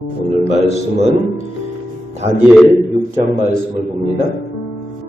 오늘 말씀은 다니엘 6장 말씀을 봅니다.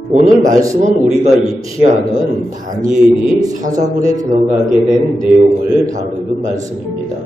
오늘 말씀은 우리가 익히 아는 다니엘이 사자굴에 들어가게 된 내용을 다루는 말씀입니다.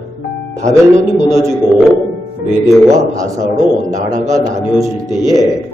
바벨론이 무너지고 메대와 바사로 나라가 나뉘어질 때에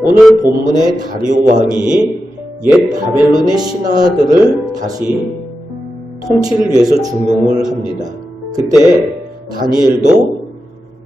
오늘 본문의 다리오 왕이 옛 바벨론의 신하들을 다시 통치를 위해서 중용을 합니다. 그때 다니엘도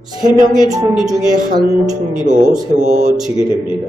3명의 총리 중에 한 총리로 세워지게 됩니다.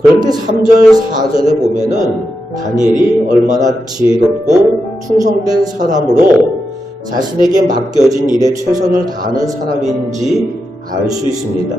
그런데 3절, 4절에 보면은 다니엘이 얼마나 지혜롭고 충성된 사람으로 자신에게 맡겨진 일에 최선을 다하는 사람인지 알 수 있습니다.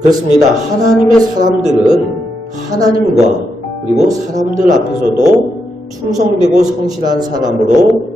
그렇습니다. 하나님의 사람들은 하나님과 그리고 사람들 앞에서도 충성되고 성실한 사람으로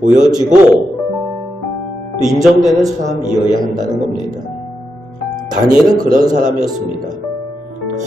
보여지고 또 인정되는 사람이어야 한다는 겁니다. 다니엘은 그런 사람이었습니다.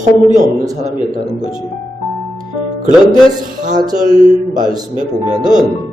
허물이 없는 사람이었다는 거죠. 그런데 4절 말씀에 보면은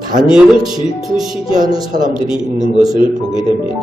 다니엘을 질투시게 하는 사람들이 있는 것을 보게 됩니다.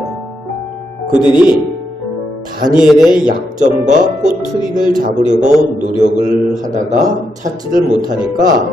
그들이 다니엘의 약점과 꼬투리를 잡으려고 노력을 하다가 찾지를 못하니까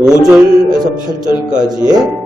5절에서 8절까지의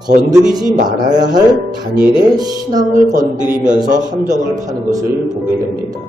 건드리지 말아야 할 다니엘의 신앙을 건드리면서 함정을 파는 것을 보게 됩니다.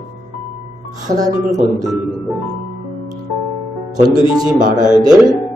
하나님을 건드리는 거예요. 건드리지 말아야 될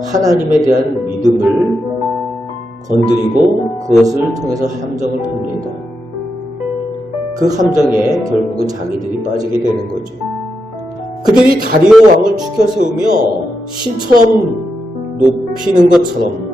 하나님에 대한 믿음을 건드리고 그것을 통해서 함정을 팝니다. 그 함정에 결국은 자기들이 빠지게 되는 거죠. 그들이 다리오 왕을 추켜 세우며 신처럼 높이는 것처럼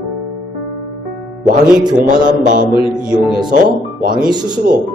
왕의 교만한 마음을 이용해서 왕이 스스로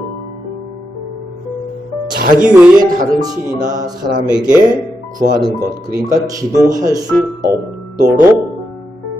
자기 외에 다른 신이나 사람에게 구하는 것, 그러니까 기도할 수 없도록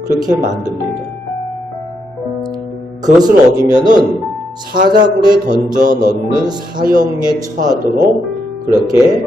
그렇게 만듭니다. 그것을 어기면은 사자굴에 던져 넣는 사형에 처하도록 그렇게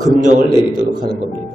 금령을 내리도록 하는 겁니다.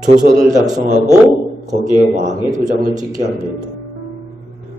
조서를 작성하고 거기에 왕의 도장을 찍게 합니다.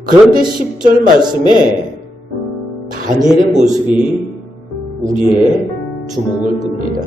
그런데 10절 말씀에 다니엘의 모습이 우리의 주목을 끕니다.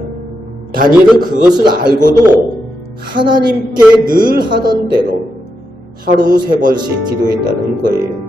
다니엘은 그것을 알고도 하나님께 늘 하던 대로 하루 3번씩 기도했다는 거예요.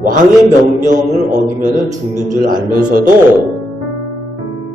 왕의 명령을 어기면 죽는 줄 알면서도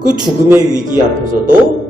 그 죽음의 위기 앞에서도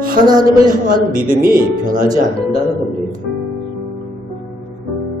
하나님을 향한 믿음이 변하지 않는다는 겁니다.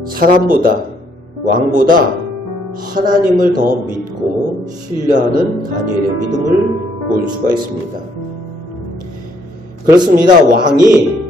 사람보다, 왕보다 하나님을 더 믿고 신뢰하는 다니엘의 믿음을 볼 수가 있습니다. 그렇습니다. 왕이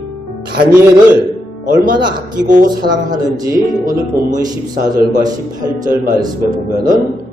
다니엘을 얼마나 아끼고 사랑하는지 오늘 본문 14절과 18절 말씀에 보면은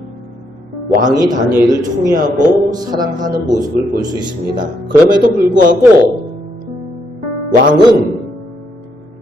왕이 다니엘을 총애하고 사랑하는 모습을 볼 수 있습니다. 그럼에도 불구하고 왕은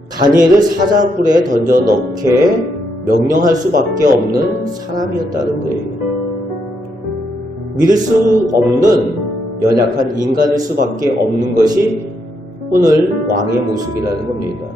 다니엘을 사자굴에 던져 넣게 명령할 수밖에 없는 사람이었다는 거예요. 믿을 수 없는 연약한 인간일 수밖에 없는 것이 오늘 왕의 모습이라는 겁니다.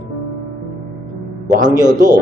왕이어도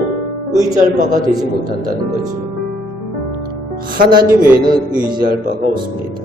의지할 바가 되지 못한다는 거죠. 하나님 외에는 의지할 바가 없습니다.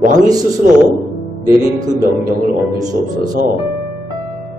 왕이 스스로 내린 그 명령을 어길 수 없어서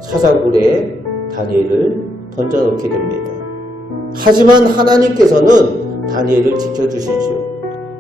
사자굴에 다니엘을 던져넣게 됩니다. 하지만 하나님께서는 다니엘을 지켜주시죠.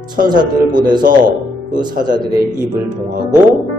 천사들을 보내서 그 사자들의 입을 봉하고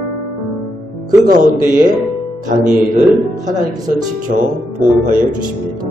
그 가운데에 다니엘을 하나님께서 지켜 보호하여 주십니다.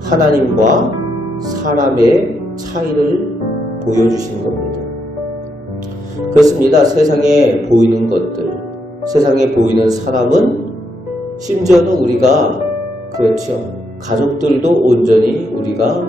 하나님과 사람의 차이를 보여주시는 겁니다. 그렇습니다. 세상에 보이는 것들, 세상에 보이는 사람은 심지어는 우리가 그렇죠. 가족들도 온전히 우리가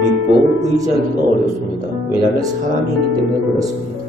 믿고 의지하기가 어렵습니다. 왜냐하면 사람이기 때문에 그렇습니다.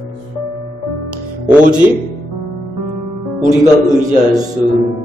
오직 우리가 의지할 수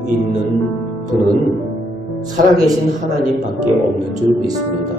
있는 분은 살아계신 하나님밖에 없는 줄 믿습니다.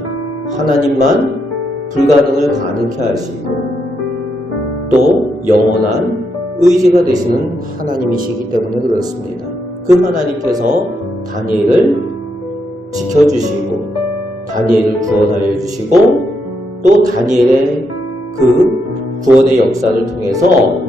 하나님만 불가능을 가능케 하시고 또 영원한 의지가 되시는 하나님이시기 때문에 그렇습니다. 그 하나님께서 다니엘을 지켜주시고 다니엘을 구원하여 주시고 또 다니엘의 그 구원의 역사를 통해서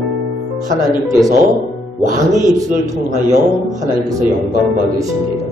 하나님께서 왕의 입술을 통하여 하나님께서 영광 받으십니다.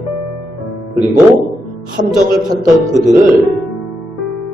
그리고 함정을 팠던 그들을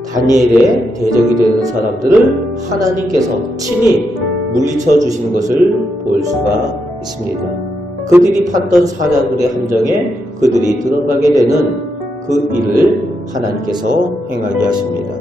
다니엘의 대적이 되는 사람들을 하나님께서 친히 물리쳐 주시는 것을 볼 수가 있습니다. 그들이 팠던 사자들의 함정에 그들이 들어가게 되는 그 일을 하나님께서 행하게 하십니다.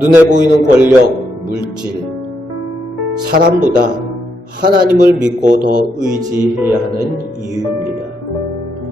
눈에 보이는 권력, 물질, 사람보다 하나님을 믿고 더 의지해야 하는 이유입니다.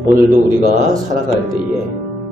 오늘도 우리가 살아갈 때에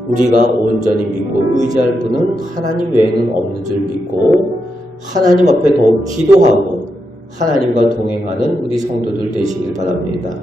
우리가 온전히 믿고 의지할 분은 하나님 외에는 없는 줄 믿고 하나님 앞에 더욱 기도하고 하나님과 동행하는 우리 성도들 되시길 바랍니다.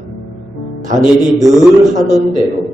다니엘이 늘 하던 대로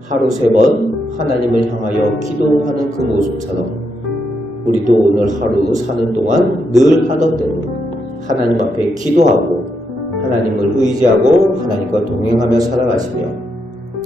하루 3번 하나님을 향하여 기도하는 그 모습처럼 우리도 오늘 하루 사는 동안 늘 하던 대로 하나님 앞에 기도하고 하나님을 의지하고 하나님과 동행하며 살아가시며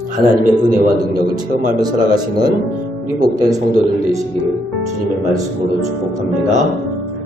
하나님의 은혜와 능력을 체험하며 살아가시는 우리 복된 성도들 되시기를 주님의 말씀으로 축복합니다.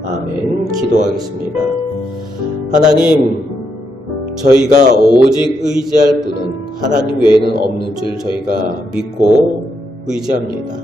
아멘. 기도하겠습니다. 하나님, 저희가 오직 의지할 분은 하나님 외에는 없는 줄 저희가 믿고 의지합니다.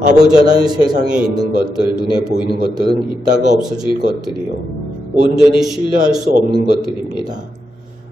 아버지 하나님, 세상에 있는 것들, 눈에 보이는 것들은 있다가 없어질 것들이요 온전히 신뢰할 수 없는 것들입니다.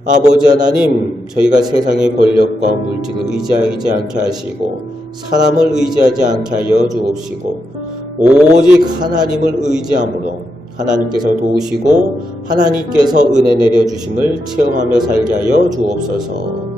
아버지 하나님, 저희가 세상의 권력과 물질을 의지하지 않게 하시고 사람을 의지하지 않게 하여 주옵시고 오직 하나님을 의지함으로 하나님께서 도우시고 하나님께서 은혜 내려주심을 체험하며 살게 하여 주옵소서.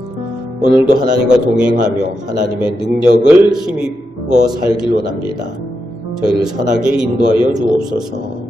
오늘도 하나님과 동행하며 하나님의 능력을 힘입어 살길 원합니다. 저희를 선하게 인도하여 주옵소서.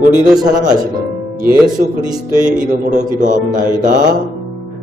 우리를 사랑하시는 예수 그리스도의 이름으로 기도합나이다.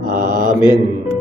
아멘.